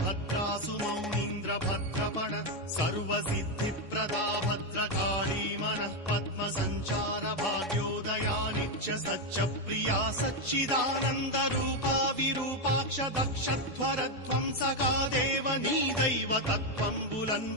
भद्रासु मौनीन्द्र भद्रपण सर्वसिद्धिप्रदा भद्रकाली मनः पद्म संचार भाग्योदया नित्य सच्च प्रिया सच्चिदानन्द रूपा विरूपाक्ष दक्षध्वरध्वंसका देव नी दैव तत्त्वं बुलन्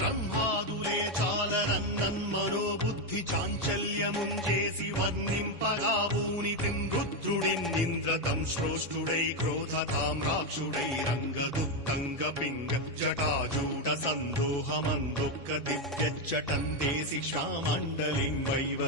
ब्रह्मादुले चालरन्नन्मनो बुद्धि चाञ्चल्यमुञ्जेसि वर्णिम्पगावूनितिं रुद्रुडिन्निन्द्रतं श्रोष्ठुडै क्रोधतां राक्षुडैरङ्गदुत्तङ्गपिङ्ग जटाजूट सन्दोहमन्दुःखदिव्यच्चटन्देसि श्यामण्डलिं वैव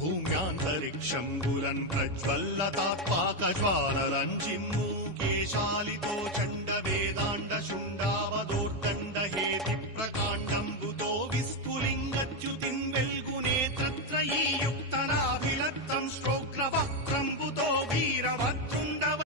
भूम्यान्तरिक्षं बुलन् प्रज्वल्लतात्पाकज्वालरञ्जिम्मूकेशालितो चण्ड वेदाण्ड